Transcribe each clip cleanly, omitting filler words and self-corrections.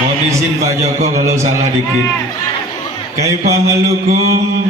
Mohon izin Pak Joko kalau salah dikit. Kaifa halukum?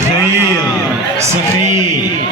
Khair, sahih.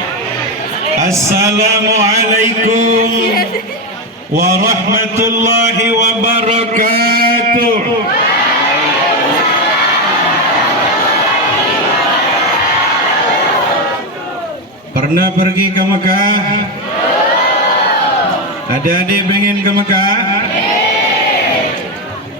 Assalamualaikum warahmatullahi wabarakatuh. Pernah pergi ke Mekah? Adik-adik pengen ke Mekah?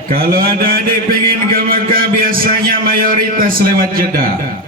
Kalau ada adik pengen ke Mekah, biasanya mayoritas lewat Jeddah.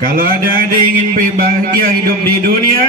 Kalau ada adik ingin bahagia hidup di dunia,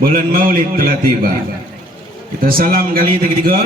bulan Maulid telah tiba. Kita salam kali ketiga.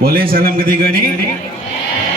Boleh salam ketiga nih?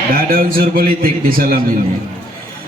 Tidak ada unsur politik di salam ini.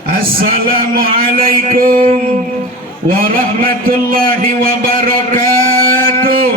Assalamualaikum warahmatullahi wabarakatuh.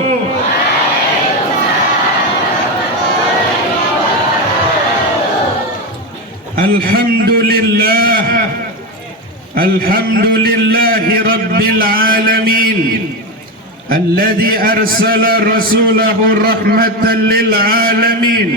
Alhamdulillah, alhamdulillahi rabbil alamin, alladhi arsala rasulahu rahmatan lil alamin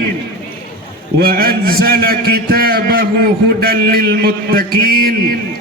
wa anzala kitabahu hudan lil muttaqin.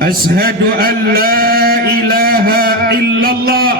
Ashhadu an la ilaha illallah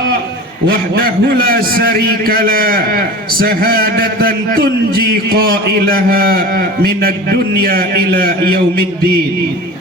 wahdahu la syarikalah, sahadatan tunji qailaha minad dunya ila yaumiddin.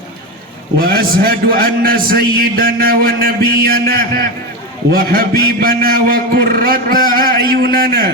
Wa ashhadu anna sayyidana wa nabiyyana wa habibana wa qurrata a'yunana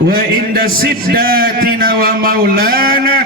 wa inda siddatina wa maulana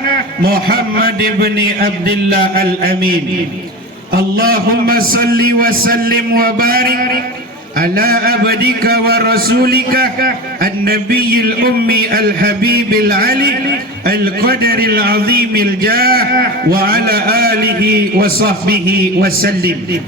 Muhammad ibn Abdullah al-Amin. Allahumma salli wa sallim wa barik ala abadika wa rasulika an-nabiyil ummi al-habib al-ali al-qadar al-azim al-jah wa ala alihi wa sahbihi wa sallim.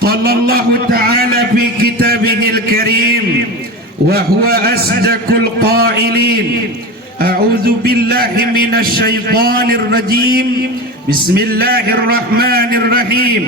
Qala Allah ta'ala fi kitabih al-karim wa huwa asdaqul qailin. A'udzu billahi minasy syaithanir rajim. Bismillahirrahmanirrahim.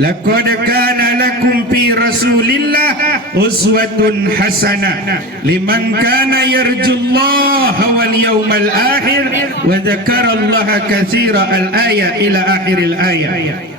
Laqad kana lakum fi Rasulillah uswatun hasanah liman kana yarjullaha wal yawmal akhir wa dzakarallaha katsira al-ayat ila akhiril ayat.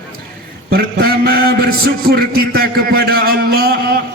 Pertama, bersyukur kita kepada Allah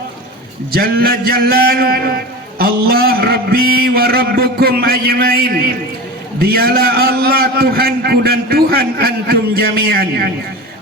Jalla Jalaluhu, Allah Rabbi wa Rabbukum ajmain. Dialah Allah Tuhanku dan Tuhan antum jami'an.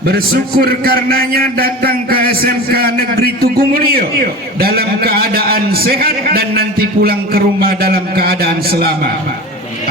Bersyukur karenanya datang ke SMK Negeri Tugu Mulyo dalam keadaan sehat dan nanti pulang ke rumah dalam keadaan selamat.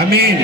Amin.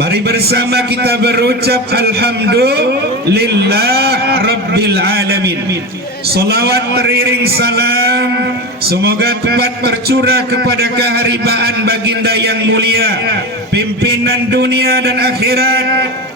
Mari bersama kita berucap Alhamdulillah Rabbil Alamin. Salawat teriring salam semoga tepat tercurah kepada keharibaan baginda yang mulia, pimpinan dunia dan akhirat,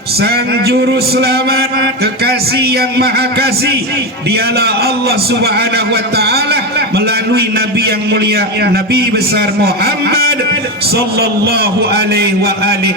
sang juru selamat, kekasih yang maha kasih. Dialah Allah Subhanahu wa ta'ala melalui Nabi yang mulia, Nabi besar Muhammad sallallahu alaihi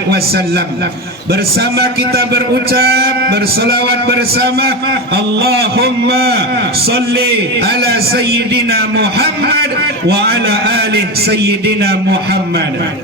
wasallam. Bersama kita berucap, berselawat bersama, Allahumma salli ala Sayyidina Muhammad wa ala ali Sayyidina Muhammad.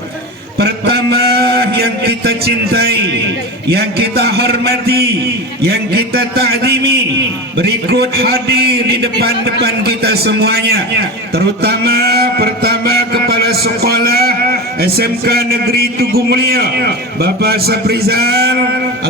Pertama, yang kita cintai, yang kita hormati, yang kita ta'zimi, berikut hadir di depan-depan kita semuanya. Terutama pertama Kepala Sekolah SMK Negeri Tugu Mulyo Bapak Saprizal,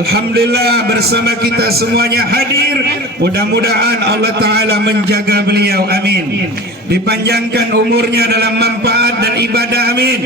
alhamdulillah bersama kita semuanya hadir. Mudah-mudahan Allah Ta'ala menjaga beliau, amin. Dipanjangkan umurnya dalam manfaat dan ibadah, amin.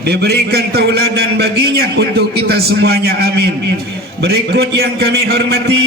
Diberikan tauladan baginya untuk kita semuanya, amin. Berikut yang kami hormati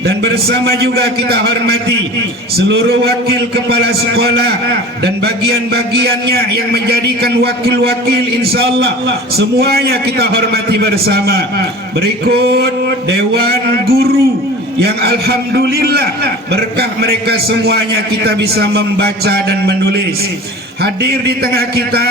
dan bersama juga kita hormati seluruh wakil kepala sekolah dan bagian-bagiannya yang menjadikan wakil-wakil, insyaallah semuanya kita hormati bersama. Berikut Dewan Guru yang alhamdulillah berkah mereka semuanya kita bisa membaca dan menulis. Hadir di tengah kita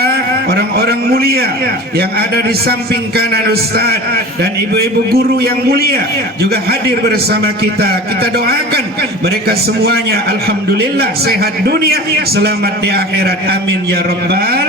orang-orang mulia yang ada di samping kanan Ustaz dan ibu-ibu guru yang mulia juga hadir bersama kita. Kita doakan mereka semuanya alhamdulillah sehat dunia, selamat di akhirat, amin ya rabbal.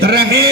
Terakhir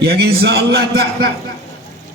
yang insya Allah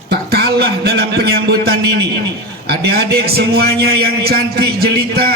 tak kalah dalam penyambutan ini. Adik-adik semuanya yang cantik jelita,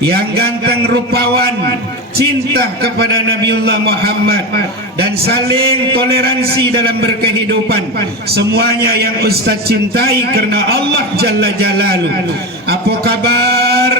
yang ganteng rupawan, cinta kepada Nabiullah Muhammad dan saling toleransi dalam berkehidupan. Semuanya yang Ustaz cintai kerana Allah Jalla Jalaluh. Apa kabar?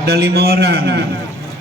Ada 5 orang.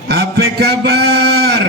Apa kabar?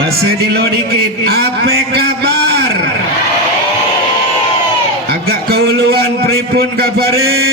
Bahasa dilo dikit. Apa kabar? Agak keuluan pripun kabare?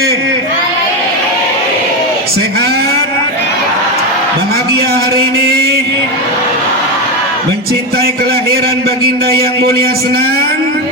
Sehat? Bahagia hari ini? Mencintai kelahiran baginda yang mulia, senang?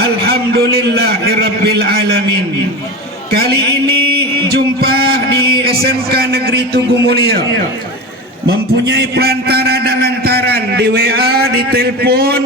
Alhamdulillahirabbil alamin. Kali ini jumpa di SMK Negeri Tugu Mulia, mempunyai perantara dan lantaran di WA, di telepon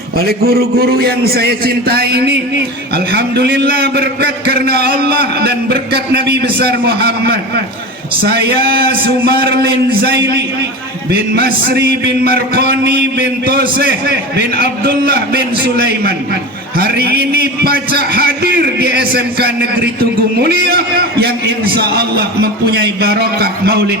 oleh guru-guru yang saya cintai ini. Alhamdulillah, berkat karena Allah dan berkat Nabi besar Muhammad. Saya Sumarlin Zaili bin Masri bin Marqani bin Toseh bin Abdullah bin Sulaiman hari ini pacak hadir di SMK Negeri Tugu Mulia yang insya Allah mempunyai barakah maulid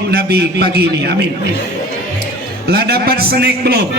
Nabi pagi ini. Amin. Lah dapat snack belum?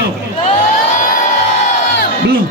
Belum.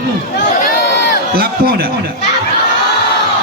Lapo dah?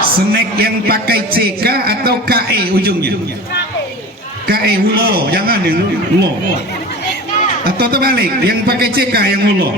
Snack yang pakai CK atau KE ujungnya? KE ulo, jangan yang ulo. Atau terbalik, yang pakai CK yang ulo.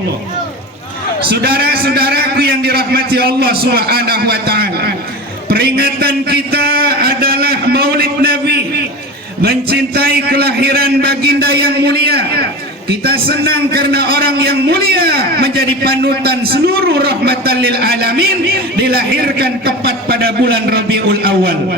Saudara-saudaraku yang dirahmati Allah Subhanahu wa taala, peringatan kita adalah Maulid Nabi, mencintai kelahiran baginda yang mulia. Kita senang karena orang yang mulia menjadi panutan seluruh rahmatan lil alamin, dilahirkan tepat pada bulan Rabiul Awal.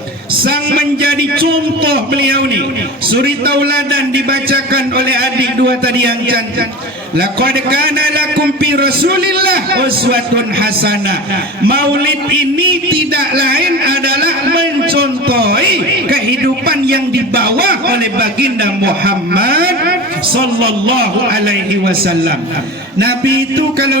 Sang menjadi contoh beliau ni, suri tauladan dibacakan oleh adik dua tadi yang cantik. Laqad kana lakum fi Rasulillah uswatun hasanah. Maulid ini tidak lain adalah mencontohi kehidupan yang dibawa oleh baginda Muhammad sallallahu alaihi wasallam. Nabi itu kalau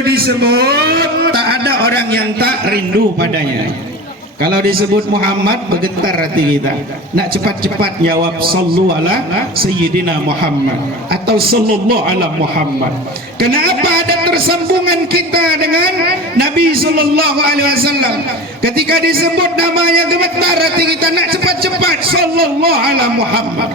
disebut tak ada orang yang tak rindu padanya. Kalau disebut Muhammad bergetar hati kita. Nak cepat-cepat jawab sallu ala sayyidina Muhammad atau sallallahu ala Muhammad. Kenapa ada tersambungan kita dengan Nabi sallallahu alaihi wasallam? Ketika disebut namanya gemetar hati kita, nak cepat-cepat sallallahu ala Muhammad.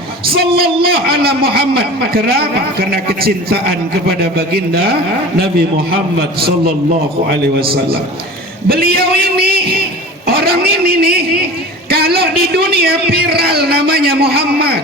Sallallahu ala Muhammad. Kenapa? Karena kecintaan kepada baginda Nabi Muhammad sallallahu alaihi wasallam. Beliau ini, orang ini nih, kalau di dunia viral namanya Muhammad,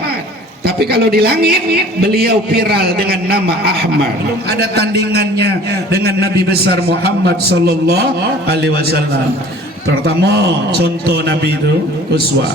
tapi kalau di langit beliau viral dengan nama Ahmad. Belum ada tandingannya dengan Nabi besar Muhammad sallallahu alaihi wasallam. Pertama, contoh Nabi itu uswa.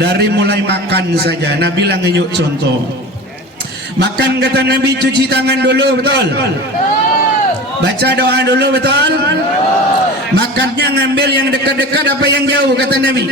Dari mulai makan saja Nabi lah ngeyuk contoh. Makan kata Nabi cuci tangan dulu, betul? Baca doa dulu, betul? Makannya ngambil yang dekat-dekat apa yang jauh kata Nabi?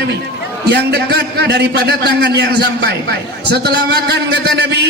Yang dekat daripada tangan yang sampai. Setelah makan kata Nabi,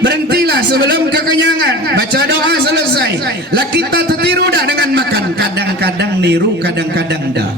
berhentilah sebelum kekenyangan. Baca doa selesai. Lah kita tertiru dah dengan makan. Kadang-kadang niru, kadang-kadang dah.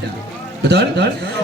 Betul?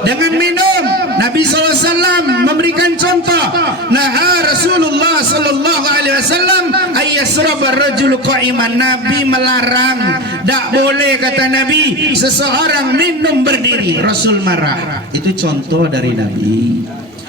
Dengan minum, Nabi SAW memberikan contoh. Nah, Rasulullah sallallahu alaihi wasallam ayyasraba ar-rajulu qa'iman. Nabi melarang, tak boleh kata Nabi seseorang minum berdiri. Rasul marah. Itu contoh dari Nabi.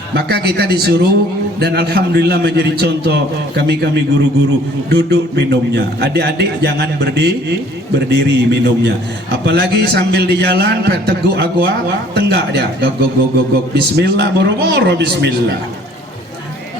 Maka kita disuruh dan alhamdulillah menjadi contoh kami-kami guru-guru duduk minumnya. Adik-adik jangan berdiri minumnya. Apalagi sambil di jalan teguk aqua, tenggak dia. Gogok bismillah, boro-boro bismillah.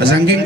Saking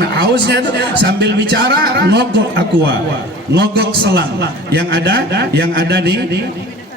hausnya tuh sambil bicara ngogok aqua, ngogok selang yang ada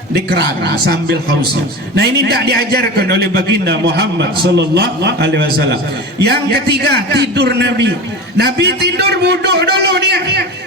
di keran sambil hausnya. Nah, ini tak diajarkan oleh baginda Muhammad sallallahu alaihi wasallam. Yang ketiga, tidur Nabi. Nabi tidur wuduk dulu dia.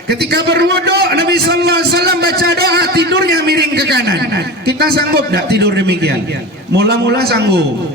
Ketika berwuduk Nabi sallallahu alaihi wasallam baca doa, tidurnya miring ke kanan. Kita sanggup tak tidur demikian? Mula-mula sanggup.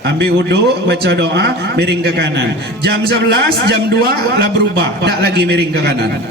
Ambil wuduk, baca doa, miring ke kanan. Jam 11, jam 2 lah berubah, tak lagi miring ke kanan.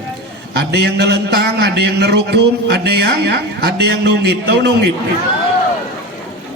Ada yang nelentang, ada yang nerukum, ada yang nungit. Tahu nungit?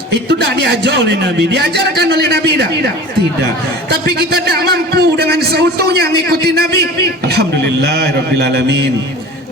Itu tak diajar oleh Nabi. Diajarkan oleh Nabi tak? Tidak. Tapi kita tak mampu dengan seutuhnya mengikuti Nabi. Alhamdulillah Rabbil Alamin.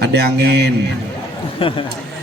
Ada angin.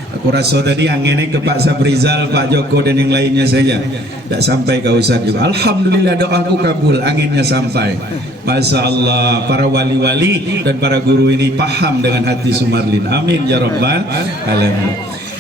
Aku rasa tadi anginnya ke Pak Sabrizal, Pak Joko dan yang lainnya saja. Tak sampai ke Ustaz juga. Alhamdulillah doaku kabul, anginnya sampai. Masya Allah, para wali-wali dan para guru ini paham dengan hati Sumarlin. Amin ya Rabbal Alamin.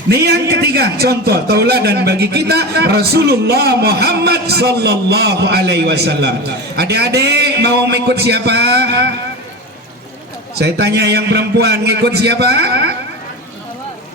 Ini yang ketiga, contoh tauladan bagi kita Rasulullah Muhammad sallallahu alaihi wasallam. Adik-adik mau mengikut siapa? Saya tanya yang perempuan, ngikut siapa?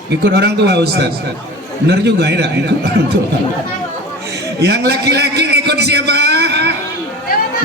Ikut orang tua Ustaz. Benar juga ya, ikut orang tua. Yang laki-laki ngikut siapa?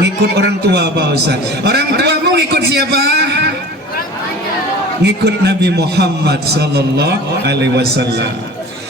Ngikut orang tua Pak Ustaz. Orang tuamu ngikut siapa? Ngikut Nabi Muhammad sallallahu alaihi wasallam.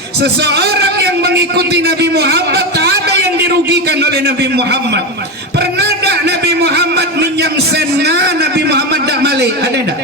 Seseorang yang mengikuti Nabi Muhammad tak ada yang dirugikan oleh Nabi Muhammad. Pernah tak Nabi Muhammad minjam senna Nabi Muhammad tak balik? Ada tak?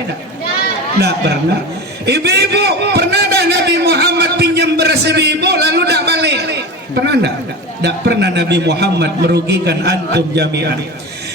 Tak pernah. Ibu-ibu, pernah dah Nabi Muhammad pinjam beras ibu lalu tak balik? Pernah tak? Tak pernah Nabi Muhammad merugikan antum jami'an.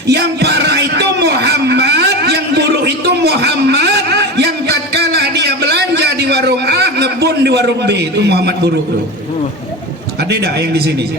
Yang parah itu Muhammad, yang buruk itu Muhammad, yang tatkala dia belanja di warung A, ngebun di warung B, itu Muhammad buruk. Ada tak yang di sini?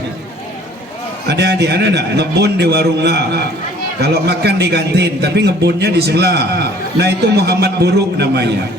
Ada tak? Ngebun di warung A. Kalau makan di kantin, tapi ngebunnya di sebelah. Nah itu Muhammad buruk namanya.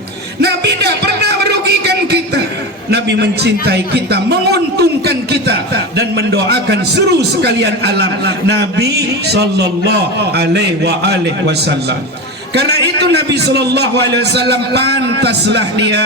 Nabi tidak pernah merugikan kita. Nabi mencintai kita, menguntungkan kita, dan mendoakan seluruh sekalian alam. Nabi sallallahu alaihi wasallam. Karena itu Nabi sallallahu alaihi wasallam pantaslah dia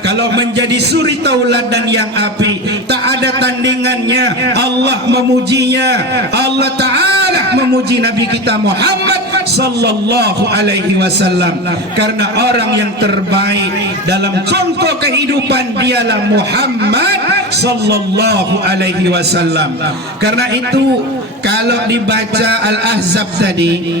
kalau menjadi suri tauladan yang api, tak ada tandingannya. Allah memujinya, Allah Ta'ala memuji Nabi kita Muhammad sallallahu alaihi wasallam, karena orang yang terbaik dalam contoh kehidupan dialah Muhammad sallallahu alaihi wasallam. Karena itu kalau dibaca Al-Ahzab tadi,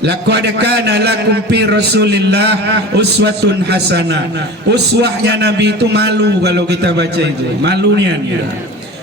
laqad kana lakum fi Rasulillah uswatun hasanah. Uswahnya Nabi itu malu kalau kita baca itu. Malunya dia.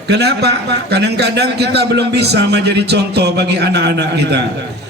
Kenapa? Kadang-kadang kita belum bisa menjadi contoh bagi anak-anak kita.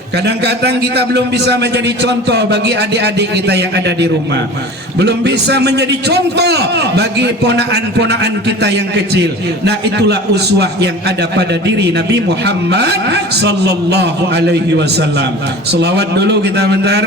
Kadang-kadang kita belum bisa menjadi contoh bagi adik-adik kita yang ada di rumah. Belum bisa menjadi contoh bagi ponaan-ponaan kita yang kecil. Nah itulah uswah yang ada pada diri Nabi Muhammad sallallahu alaihi wasallam. Selawat dulu kita bentar.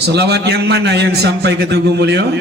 Selawat yang mana yang sampai ke Tugu Mulyo?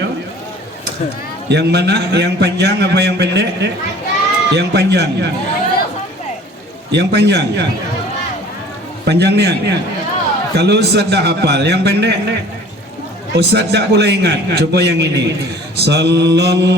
Yang mana? Yang panjang apa yang pendek? Yang panjang. Yang panjang. Panjangnya. Kalau Ustaz dah hafal, yang pendek Ustaz tak pula ingat. Coba yang ini. Sallallahu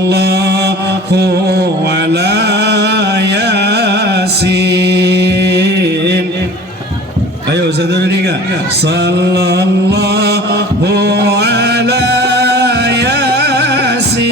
ala Yasin. Ayo satu dua tiga. Sallallahu ala Yasin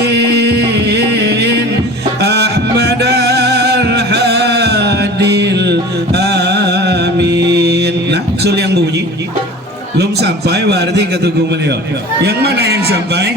Ahmad al-Hadil Amin. Nah, sul yang bunyi belum sampai berarti ke Tugu Mulyo. Yang mana yang sampai?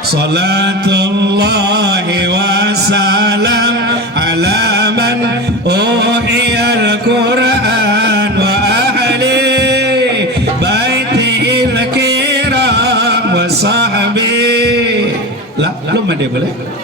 Salatullahi wa salam ala man uhiyal Quran wa ahli baitil kiram wa sahbi. Lah, belum ada boleh.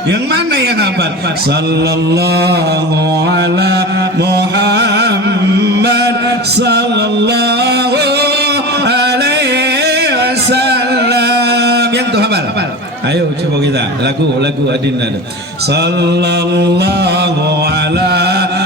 Yang mana yang hafal? Sallallahu ala Muhammad sallallahu alaihi wasallam. Yang tu hafal? Ayo coba kita lagu Adinda. Sallallahu ala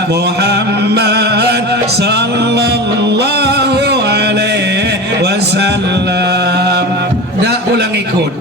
Muhammad sallallahu alaihi wasallam. Dah ulang ikut.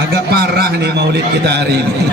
Agak parah nih maulid kita hari ini.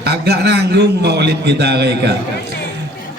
Agak nanggung maulid kita mereka.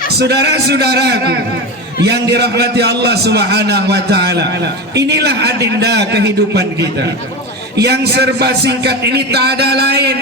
Saudara-saudaraku yang dirahmati Allah Subhanahu wa taala, inilah adenda kehidupan kita. Yang serba singkat ini tak ada lain,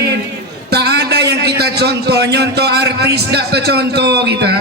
tak ada ada yang kita contoh, nyontoh artis dak tercontoh kita.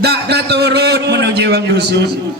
Dak turut menuju wang dusun.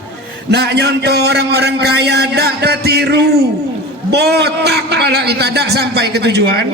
Nak nyontoh orang-orang kaya dak tertiru. Botak pala kita dak sampai ke tujuan.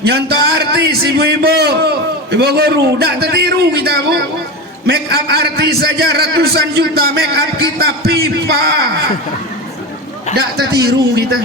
Nyontoh artis ibu-ibu, ibu guru dak tertiru kita bu. Make up artis saja ratusan juta, make up kita pipa. Dak tertiru kita.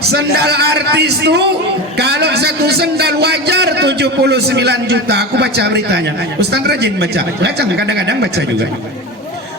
Sendal artis tuh kalau satu sendal wajar 79 juta. Aku baca beritanya. Ustaz rajin baca. Kadang-kadang baca juga.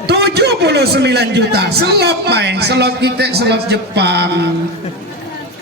79 juta. Selop main, selop kita, selop Jepang.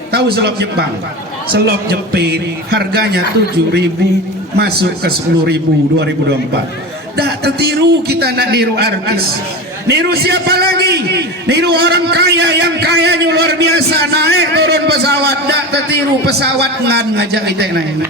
Tahu selop Jepang? Selop jepit harganya 7.000 masuk ke 10.000 2024. Dak tertiru kita nak niru artis. Niru siapa lagi? Niru orang kaya yang kayanya luar biasa, naik turun pesawat, dak tertiru pesawat ngajak kita naik.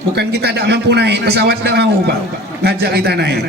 Bukan kita tak mampu naik, pesawat tak mau Pak, ngajak kita naik.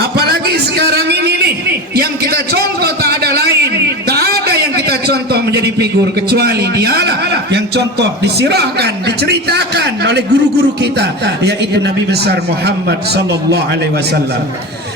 Apalagi sekarang ini nih, yang kita contoh tak ada lain, tak ada yang kita contoh menjadi figur kecuali dialah yang contoh disirahkan, diceritakan oleh guru-guru kita, yaitu Nabi besar Muhammad sallallahu alaihi wasallam.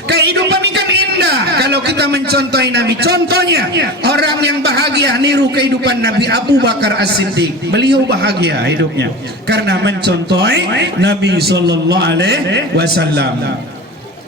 Kehidupan ini kan indah kalau kita mencontohi Nabi. Contohnya orang yang bahagia niru kehidupan Nabi Abu Bakar As-Siddiq. Beliau bahagia hidupnya karena mencontohi Nabi sallallahu alaihi wasallam.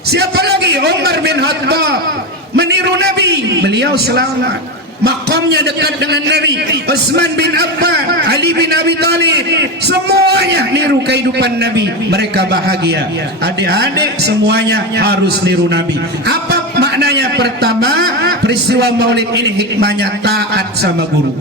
Siapa lagi? Umar bin Khattab meniru Nabi. Beliau selamat. Makamnya dekat dengan Nabi. Utsman bin Affan, Ali bin Abi Thalib, semuanya niru kehidupan Nabi. Mereka bahagia. Adik-adik semuanya harus niru Nabi. Apa maknanya? Pertama, peristiwa Maulid ini hikmahnya taat sama guru,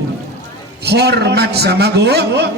hormat sama guru,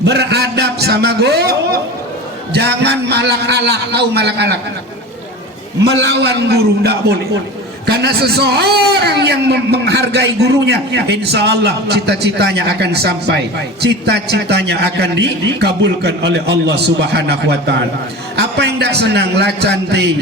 beradab sama guru, jangan malak-alak. Tahu malak-alak? Melawan guru tidak boleh. Karena seseorang yang menghargai gurunya, insya Allah cita-citanya akan sampai, cita-citanya akan dikabulkan oleh Allah Subhanahu Wa Taala. Apa yang tidak senang? Lah cantik,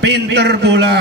pinter pula,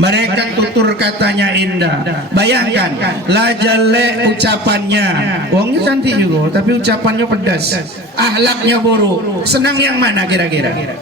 mereka tutur katanya indah. Bayangkan, lah jelek ucapannya, wongnya cantik juga, tapi ucapannya pedas, akhlaknya buruk. Senang yang mana kira-kira?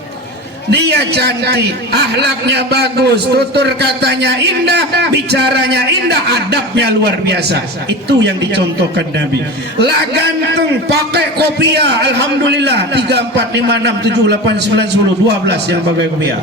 Dia cantik, akhlaknya bagus, tutur katanya indah, bicaranya indah, adabnya luar biasa. Itu yang dicontohkan Nabi. Lah ganteng, pakai kopiah, alhamdulillah 3, 4, 5, 6, 7, 8, 9, 10, 12 yang pakai kopiah.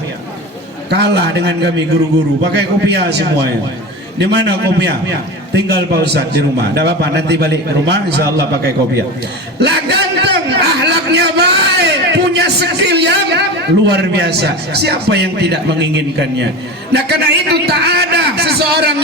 Kalah dengan kami guru-guru, pakai kopiah semuanya. Di mana kopiah? Tinggal Pak Ustaz di rumah. Tidak apa-apa, nanti balik ke rumah insya Allah pakai kopiah. Lah ganteng, akhlaknya baik, punya skill yang luar biasa. Siapa yang tidak menginginkannya? Nah karena itu tak ada seseorang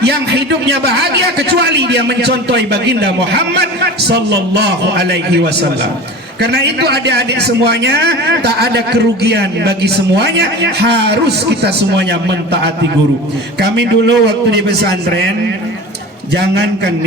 yang hidupnya bahagia kecuali dia mencontohi baginda Muhammad sallallahu alaihi wasallam. Karena itu adik-adik semuanya, tak ada kerugian bagi semuanya, harus kita semuanya mentaati guru. Kami dulu waktu di pesantren, jangankan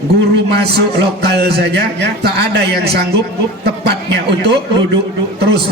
guru masuk lokal saja, tak ada yang sanggup tepatnya untuk duduk terus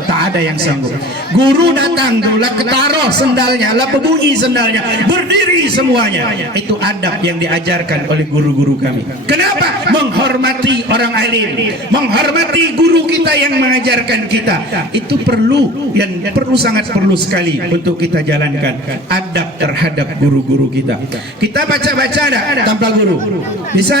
tak ada yang sanggup. Guru datang dulu, lah ketaruh sendalnya, lah berbunyi sendalnya, berdiri semuanya. Itu adab yang diajarkan oleh guru-guru kami. Kenapa? Menghormati orang alim, menghormati guru kita yang mengajarkan kita. Itu perlu, yang sangat perlu sekali untuk kita jalankan. Adab terhadap guru-guru kita. Kita baca-baca tanpa guru. Bisa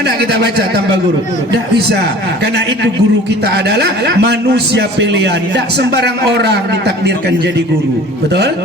tidak kita baca tanpa guru? Tidak bisa. Karena itu guru kita adalah manusia pilihan. Tidak sembarang orang ditakdirkan jadi guru. Betul?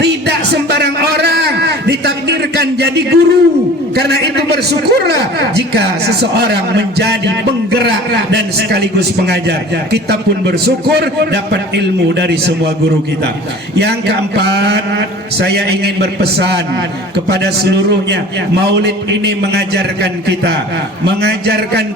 Tidak sembarang orang ditakdirkan jadi guru. Karena itu bersyukurlah jika seseorang menjadi penggerak dan sekaligus pengajar. Kita pun bersyukur dapat ilmu dari semua guru kita. Yang keempat, saya ingin berpesan kepada seluruhnya. Maulid ini mengajarkan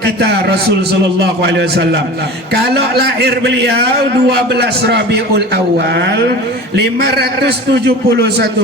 kita Rasul sallallahu alaihi wasallam. Kalau lahir beliau 12 Rabiul Awal 571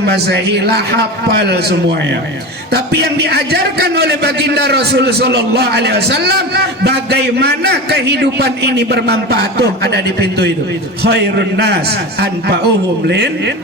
Masehi, lah hafal semuanya. Tapi yang diajarkan oleh baginda Rasul sallallahu alaihi wasallam, bagaimana kehidupan ini bermanfaat, tuh ada di pintu itu. Khairun nas anfa'uhum lin,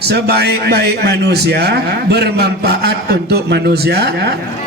sebaik-baik manusia bermanfaat untuk manusia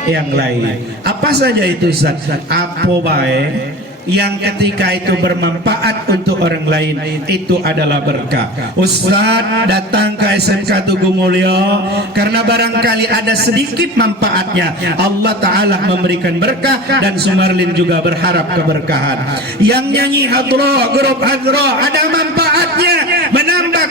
yang lain. Apa saja itu Ustaz? Apa baik? yang ketika itu bermanfaat untuk orang lain, itu adalah berkah. Ustaz datang ke SMK Tugu Mulyo karena barangkali ada sedikit manfaatnya, Allah Ta'ala memberikan berkah, dan Sumarlin juga berharap keberkahan. Yang nyanyi hadroh, grup hadroh, ada manfaatnya menambah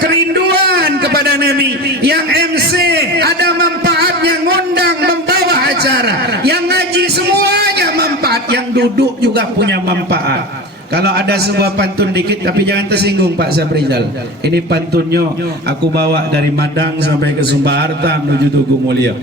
kerinduan kepada Nabi. Yang MC ada manfaatnya ngundang, membawa acara. Yang ngaji semuanya manfaat, yang duduk juga punya manfaat. Kalau ada sebuah pantun dikit, tapi jangan tersinggung Pak Sabrizal. Ini pantunnya aku bawa dari Madang sampai ke Sumba Harta menuju Tugu Mulyo.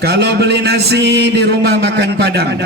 Kalau beli nasi di rumah makan Padang,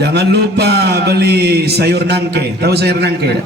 jangan lupa beli sayur nangke. Tahu sayur nangke?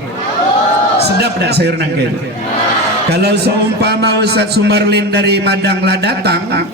Sedap tak sayur nangke? Kalau seumpama Ustaz Sumarlin dari Madang lah datang,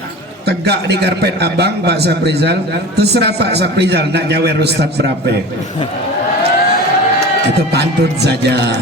tegak di karpet abang Pak Saprizal, terserah Pak Saprizal nak nyawer Ustaz berapa. Itu pantun saja,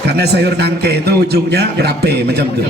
karena sayur nangke itu ujungnya berapa macam itu.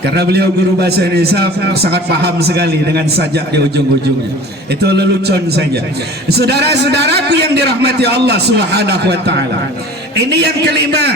Karena beliau guru bahasa Indonesia, sangat paham sekali dengan sajak di ujung-ujungnya. Itu lelucon saja. Saudara-saudaraku yang dirahmati Allah Subhanahu wa taala. Ini yang kelima.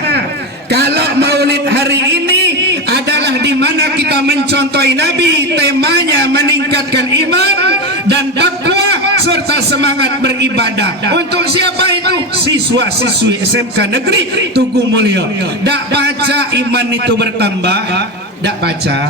Kalau Maulid hari ini adalah di mana kita mencontohi Nabi, temanya meningkatkan iman dan takwa serta semangat beribadah. Untuk siapa itu? Siswa-siswi SMK Negeri Tugu Mulyo. Dak baca iman itu bertambah, dak baca.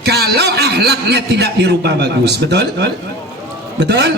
Kalau akhlaknya tidak dirubah bagus, betul? Betul?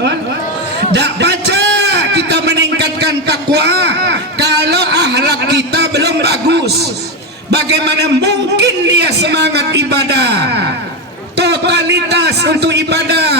Dak baca kita meningkatkan takwa kalau akhlak kita belum bagus. Bagaimana mungkin dia semangat ibadah, totalitas untuk ibadah,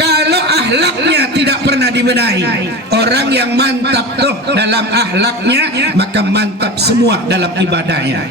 kalau akhlaknya tidak pernah dibenahi? Orang yang mantap tuh dalam akhlaknya, maka mantap semua dalam ibadahnya.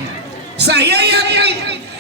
Saya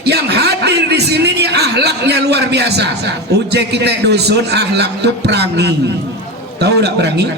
yang hadir di sini dia akhlaknya luar biasa. Uje kita dusun akhlak tuh perangi. Tahu tak perangi?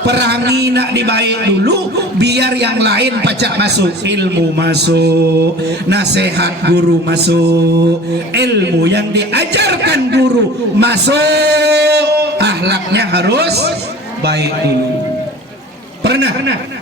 Perangi nak dibaik dulu, biar yang lain pacak masuk. Ilmu masuk, nasihat guru masuk, ilmu yang diajarkan guru masuk, akhlaknya harus baik dulu.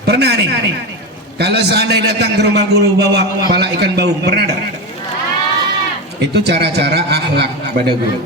Pernah nih, kalau seandainya datang ke rumah guru bawa kepala ikan baung, pernah tak? Itu cara-cara akhlak pada guru.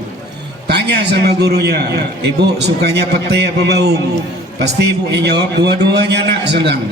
Tanya sama gurunya, ibu sukanya petai apa baung? Pasti ibunya jawab, dua-duanya nak sedang.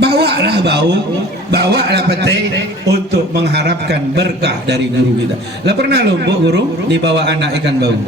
Bawalah baung, bawalah petai untuk mengharapkan berkah dari guru kita. Lah pernah loh bu guru dibawa anak ikan baung?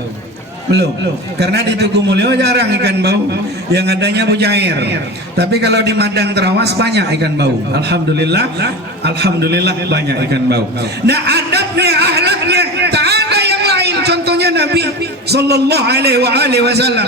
Belum. Karena di Tugu Mulyo jarang ikan baung, yang adanya mujair. Tapi kalau di Madang Terawas banyak ikan baung. Alhamdulillah, alhamdulillah banyak ikan baung. Nah adabnya, akhlaknya tak ada yang lain. Contohnya Nabi Sallallahu Alaihi Wasallam.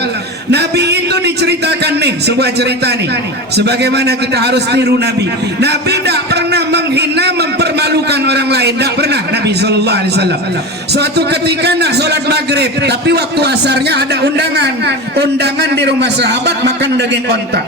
Nabi itu diceritakan nih, sebuah cerita nih, sebagaimana kita harus tiru Nabi. Nabi tidak pernah menghina, mempermalukan orang lain, tidak pernah Nabi Sallallahu Alaihi Wasallam. Suatu ketika nak sholat maghrib, tapi waktu asarnya ada undangan di rumah sahabat makan daging onta.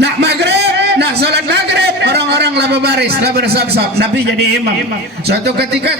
Nak maghrib, nak sholat maghrib, orang-orang lah berbaris, lah bersab-sab. Nabi jadi imam. Suatu ketika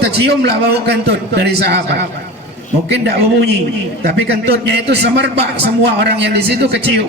terciumlah bau kentut dari sahabat. Mungkin tidak berbunyi, tapi kentutnya itu semerbak, semua orang yang di situ kecium.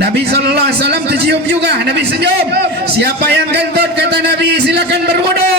Nabi Sallallahu Alaihi Wasallam tercium juga. Nabi senyum. Siapa yang kentut, kata Nabi, silakan berwudu.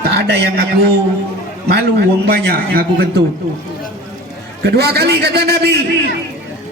Tak ada yang ngaku malu, wong banyak ngaku kentut. Kedua kali kata Nabi,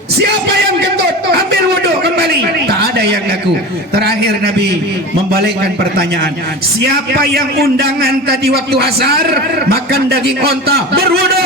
siapa yang kentut, ambil wudu kembali. Tak ada yang ngaku. Terakhir Nabi membalikkan pertanyaan, siapa yang undangan tadi waktu asar makan daging onta, berwudu.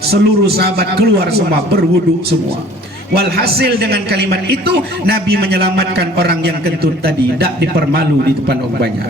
Seluruh sahabat keluar semua, berwudu semua. Walhasil dengan kalimat itu Nabi menyelamatkan orang yang kentut tadi, tidak dipermalu di depan orang banyak.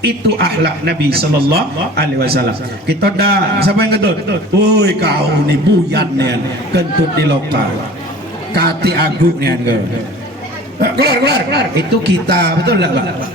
Itu akhlak Nabi Sallallahu Alaihi Wasallam. Kita dah, siapa yang kentut? Woi kau ni buyan ni kentut di lokal. Kati agung ni anggo. Keluar. Itu kita, betul tak Pak?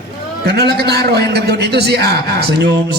Karena lah ketaruh yang kentut itu si A. Senyum.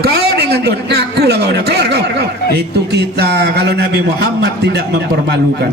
Kau ni kentut, ngaku lah kau dah. Keluar. Itu kita. Kalau Nabi Muhammad tidak mempermalukan.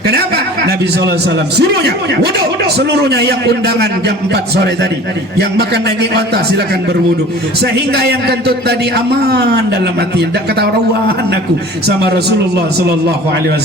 Kenapa? Nabi SAW suruhnya wudu seluruhnya. Yang undangan jam 4 sore tadi, yang makan daging onta silakan berwudu. Sehingga yang kentut tadi aman dalam hati, tidak ketahuan aku sama Rasulullah SAW.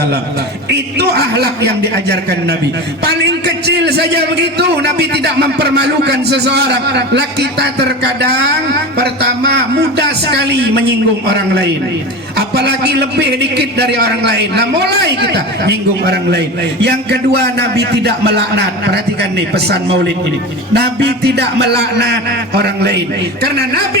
Itu akhlak yang diajarkan Nabi. Paling kecil saja begitu, Nabi tidak mempermalukan seseorang. Lah kita terkadang pertama mudah sekali menyinggung orang lain, apalagi lebih dikit dari orang lain. Nah mulai kita menyinggung orang lain. Yang kedua, Nabi tidak melaknat. Perhatikan nih pesan maulid ini, Nabi tidak melaknat orang lain, karena Nabi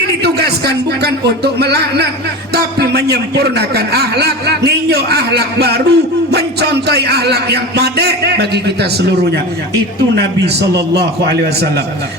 ditugaskan bukan untuk melaknat, tapi menyempurnakan akhlak, nginyo akhlak baru, mencontohi akhlak yang padek bagi kita seluruhnya. Itu Nabi SAW.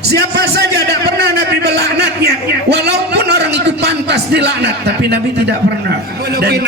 Siapa saja tidak pernah Nabi melaknatnya, walaupun orang itu pantas dilaknat, tapi Nabi tidak pernah. Dan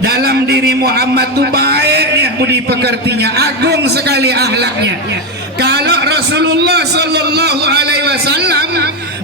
dalam diri Muhammad itu baiknya budi pekertinya, agung sekali akhlaknya. Kalau Rasulullah Sallallahu Alaihi Wasallam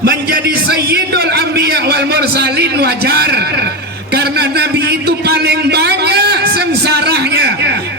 menjadi Sayyidul Anbiya wal Mursalin wajar, karena Nabi itu paling banyak sengsaranya,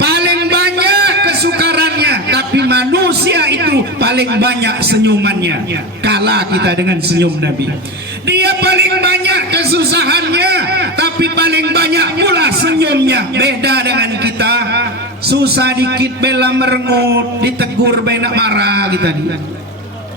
paling banyak kesukarannya, tapi manusia itu paling banyak senyumannya. Kalah kita dengan senyum Nabi. Dia paling banyak kesusahannya, tapi paling banyak pula senyumnya. Beda dengan kita, susah dikit bela merengut, ditegur bela marah kita.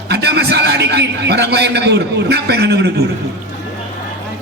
Ada masalah dikit, orang lain negur, kenapa yang negur?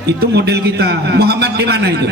Itu model kita. Muhammad di mana itu?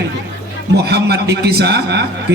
Muhammad di kisah 1.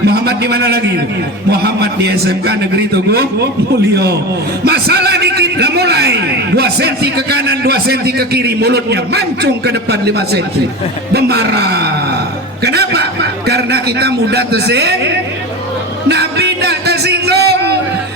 Muhammad di mana lagi? Muhammad di SMK Negeri Tugu Mulyo. Masalah dikit lah mulai 2 cm ke kanan, 2 cm ke kiri, mulutnya mancung ke depan 5 cm, memarah. Kenapa? Karena kita mudah tersinggung. Nabi tidak tersinggung.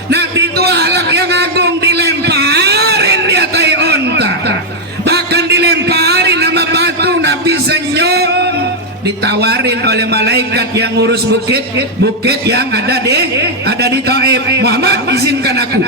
Nabi itu akhlak yang agung, dilemparin dia tai onta, bahkan dilemparin nama batu, Nabi senyum. Ditawarin oleh malaikat yang ngurus bukit yang ada di Taif. Muhammad, izinkan aku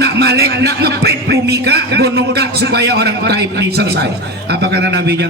nak nak ngepet bumi kak, gunung kak, supaya orang Taif ini selesai. Apa kata Nabi?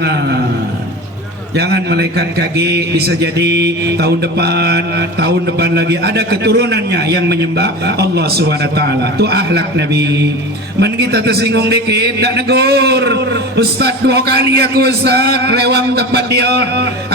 Jangan malaikat kaki, bisa jadi tahun depan lagi ada keturunannya yang menyembah Allah SWT. Itu akhlak Nabi. Man kita tersinggung dikit, tak negur. Ustaz 2 kali aku Ustaz rewang tempat dia,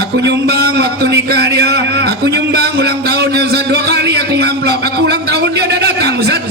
aku nyumbang waktu nikah dia, aku nyumbang ulang tahunnya Ustaz 2 kali aku ngamplop, aku ulang tahun dia dah datang Ustaz.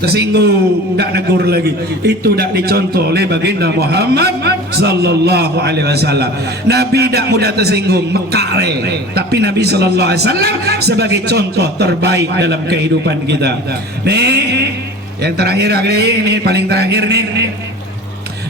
Tersinggung, tidak negur lagi. Itu tidak dicontoh oleh baginda Muhammad Sallallahu Alaihi Wasallam. Nabi tidak mudah tersinggung, mekare. Tapi Nabi Sallallahu Alaihi Wasallam sebagai contoh terbaik dalam kehidupan kita. Nih, yang terakhir ini paling terakhir nih.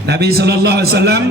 Nabi Sallallahu Alaihi Wasallam,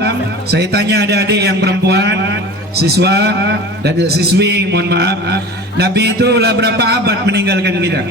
saya tanya adik-adik yang perempuan, siswa dan siswi, mohon maaf, Nabi itu lah berapa abad meninggalkan kita?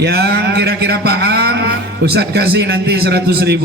Yang kira-kira paham, Ustaz kasih nanti 100.000.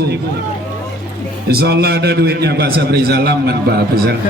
Insyaallah ada duitnya Pak Sabri, salaman Pak Abizal.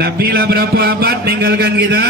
Nabi lah berapa abad meninggalkan kita?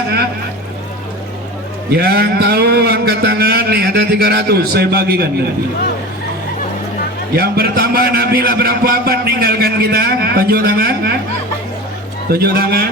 Yang tahu angkat tangan nih, ada 300, saya bagikan. Yang pertama, Nabi lah berapa abad meninggalkan kita? Tunjuk tangan. Tunjuk tangan.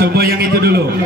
Coba yang itu dulu.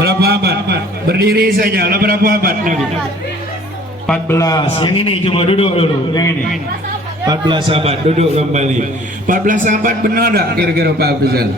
Berapa abad? Berdiri saja. Lah berapa abad Nabi? 14. Yang ini cuma duduk dulu. Yang ini 14 abad. Duduk kembali. 14 abad benar tak kira-kira Pak Abizal?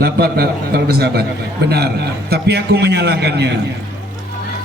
14 abad. Benar. Tapi aku menyalahkannya.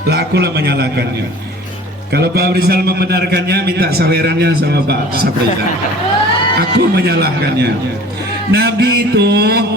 Lah akulah menyalahkannya. Kalau Pak Abizal membenarkannya, minta sawerannya sama Pak Sabrizal. Aku menyalahkannya. Nabi itu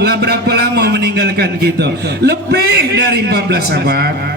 lah berapa lama meninggalkan kita? Lebih dari 14 abad.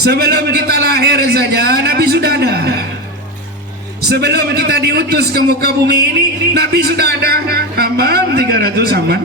Sebelum kita lahir saja Nabi sudah ada. Sebelum kita diutus ke muka bumi ini, Nabi sudah ada. Aman 300 aman.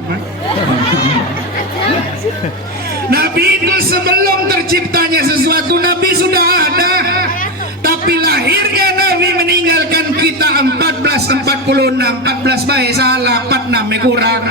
Nabi itu sebelum terciptanya sesuatu, Nabi sudah ada. Tapi lahirnya Nabi meninggalkan kita 1446. 14 baik salah, 46 kurang.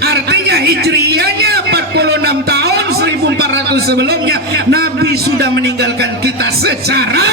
Artinya hijriyahnya 46 tahun 1400 sebelumnya Nabi sudah meninggalkan kita secara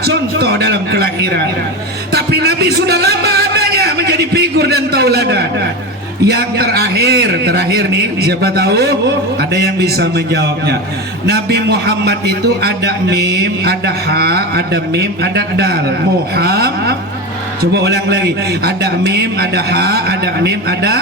contoh dalam kelahiran. Tapi Nabi sudah lama adanya menjadi figur dan tauladan. Yang terakhir nih, siapa tahu ada yang bisa menjawabnya. Nabi Muhammad itu ada mim, ada ha, ada mim, ada dal. Muhammad. Coba ulang lagi. Ada mim, ada ha, ada mim, ada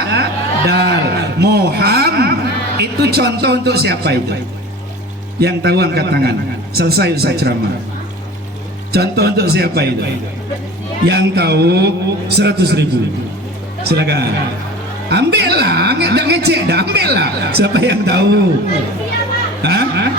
dal. Muhammad itu contoh untuk siapa itu? Yang tahu angkat tangan. Selesai usai ceramah. Contoh untuk siapa itu? Yang tahu 100.000. Silakan. Ambillah, nggak ngecek dah, ambillah. Siapa yang tahu? Hah?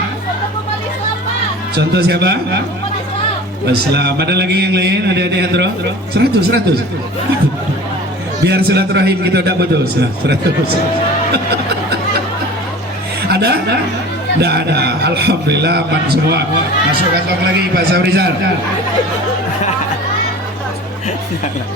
Contoh siapa? Islam. Ada lagi yang lain? Adik-adik yang terus? 100. Biar silaturahim kita tak putus. 100. Ada? Tidak ada. Alhamdulillah aman semua. Masuk kantong lagi Pak Sabrizal.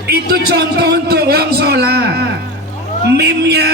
Itu contoh untuk orang sholat. Mimnya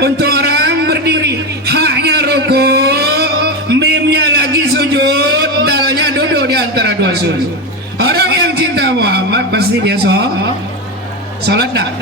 untuk orang berdiri, haknya rukuk, mimnya lagi sujud, dalnya duduk di antara dua sujud. Orang yang cinta Muhammad pasti dia sholat tak?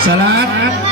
Salat.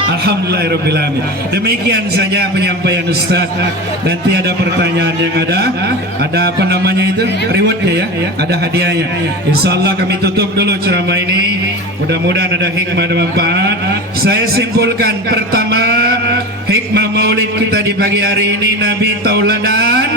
Alhamdulillahirrahmanirrahim. Demikian saja penyampaian Ustaz. Nanti ada pertanyaan yang ada apa namanya itu, rewardnya ya, ada hadiahnya. Insyaallah kami tutup dulu ceramah ini. Mudah-mudahan ada hikmah dan manfaat. Saya simpulkan, pertama, hikmah maulid kita di pagi hari ini, Nabi tauladan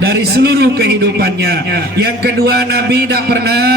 dari seluruh kehidupannya. Yang kedua, Nabi tidak pernah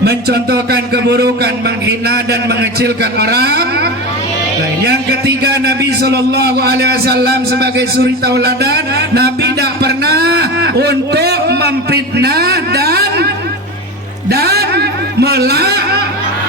mencontohkan keburukan, menghina dan mengecilkan orang lain. Yang ketiga, Nabi SAW sebagai suri tauladan, Nabi tidak pernah untuk memfitnah dan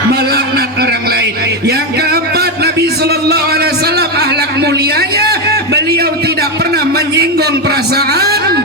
melaknat orang lain. Yang keempat, Nabi SAW akhlak mulianya, beliau tidak pernah menyinggung perasaan.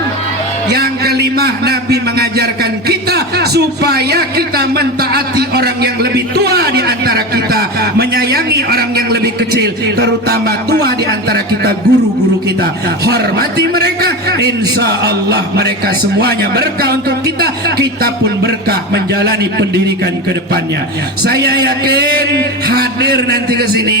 Yang kelima, Nabi mengajarkan kita supaya kita mentaati orang yang lebih tua di antara kita, menyayangi orang yang lebih kecil, terutama tua di antara kita, guru-guru kita. Hormati mereka, insya Allah mereka semuanya berkah untuk kita, kita pun berkah menjalani pendidikan ke depannya. Saya yakin hadir nanti ke sini,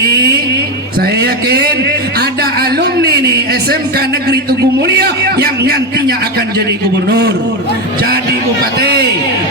saya yakin ada alumni nih SMK Negeri Tugu Mulia yang nantinya akan jadi gubernur, jadi bupati,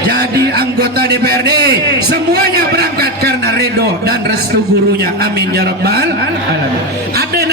jadi anggota DPRD, semuanya berangkat karena ridho dan restu gurunya. Amin ya rabbal alamin. Ada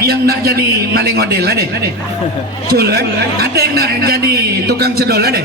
yang nak jadi maling odel ada? Cul kan? Ada yang nak jadi tukang cedol ada?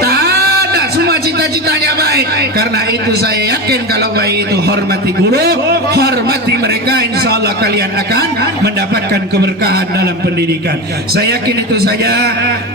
Tak ada, semua cita-citanya baik. Karena itu saya yakin kalau baik itu hormati guru, hormati mereka, insya Allah kalian akan mendapatkan keberkahan dalam pendidikan. Saya yakin itu saja.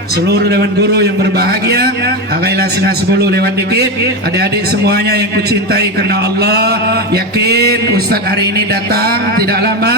Seluruh dewan guru yang berbahagia, agaklah 9:10 lewat dikit. Adik-adik semuanya yang kucintai karena Allah, yakin Ustaz hari ini datang tidak lama,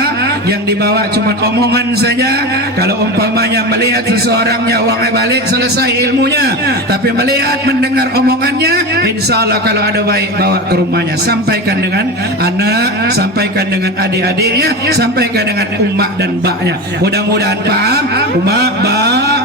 yang dibawa cuma omongan saja. Kalau umpamanya melihat seseorangnya uangnya balik, selesai ilmunya. Tapi melihat mendengar omongannya, insya Allah kalau ada baik bawa ke rumahnya, sampaikan dengan anak, sampaikan dengan adik-adiknya, sampaikan dengan umak dan baknya. Mudah-mudahan paham. Umak, bak,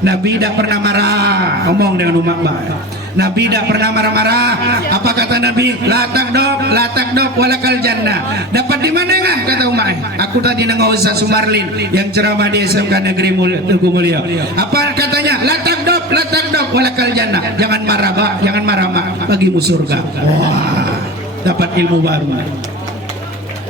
Nabi tidak pernah marah. Ngomong dengan umak bak, Nabi tidak pernah marah-marah. Apa kata Nabi? La takdop walakal jannah. Dapat di mana enggak? Kata umak. Aku tadi nengok Ustaz Sumarlin yang ceramah di SMK Negeri Tugu Mulia. Apa katanya? La takdop walakal jannah. Jangan marah, Pak. Jangan marah, Mak. Bagimu surga. Wah, dapat ilmu baru.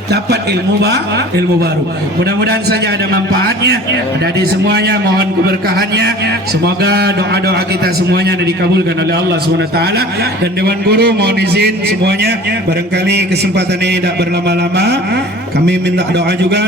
Dapat ilmu baru. Mudah-mudahan saja ada manfaatnya. Dari semuanya mohon keberkahannya. Semoga doa-doa kita semuanya dikabulkan oleh Allah SWT. Dan Dewan Guru mohon izin semuanya, barangkali kesempatan ini tidak berlama-lama, kami minta doa juga.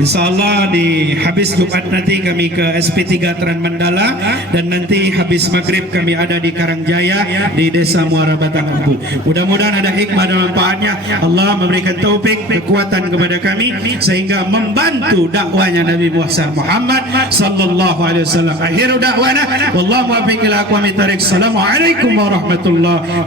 InsyaAllah di habis Jumat nanti kami ke SP3 Teran Mandala, dan nanti habis maghrib kami ada di Karangjaya di Desa Muara Batang Ampul. Mudah-mudahan ada hikmah dan manfaatnya. Allah memberikan taufik, kekuatan kepada kami sehingga membantu dakwanya Nabi Muhammad sallallahu alaihi wasallam. Akhiru da'wana wallahu muwaffiq ila aqwamit thariq. Assalamualaikum warahmatullahi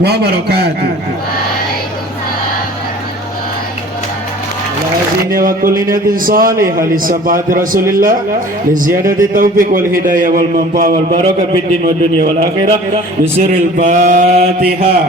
wabarakatuh. Lazini wa kulli niyatin salihah li sabati Rasulillah li ziyadati taufiq wal hidayah wal manfa' wal barakah fid din wad dunya wal akhirah. Bisiril Fatihah.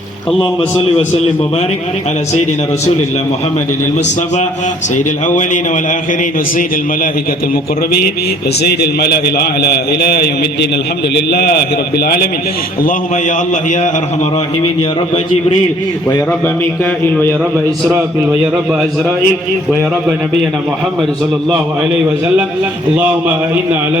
اللهم صل وسلم وبارك على سيدنا رسول الله محمد المصطفى سيد الأولين والآخرين وسيد الملائكة المقربين وسيد الملأ الأعلى إلى يوم الدين. الحمد لله رب العالمين. اللهم يا الله يا أرحم الراحمين يا رب جبريل ويا رب ميكائيل ويا رب إسرافيل ويا رب عزرائيل ويا رب نبينا محمد صلى الله عليه وسلم. اللهم إنا على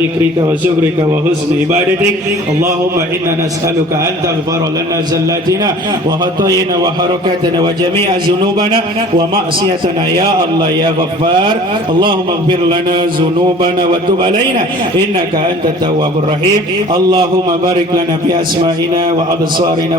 ذكرك وشكرك وحسن عبادتك. اللهم إنا نسألك أن تغفر لنا زلاتنا وخطايانا وحركاتنا وجميع ذنوبنا ومعصيتنا يا الله يا غفار. اللهم اغفر لنا ذنوبنا وتب علينا إنك أنت التواب الرحيم. اللهم بارك لنا في أسمائنا وأبصارنا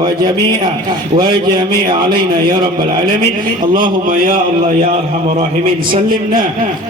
وجميع علينا يا رب العالمين. اللهم يا الله يا أرحم الراحمين سلمنا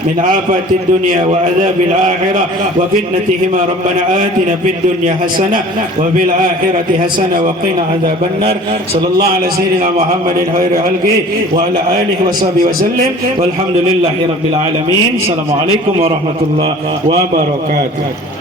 من آفات الدنيا وعذاب الآخرة وفتنتهما. ربنا آتنا في الدنيا حسنة وفي الآخرة حسنة وقنا عذاب النار. صلى الله على سيدنا محمد خير خلقه وعلى آله وصحبه وسلم والحمد لله رب العالمين. السلام عليكم ورحمة الله وبركاته.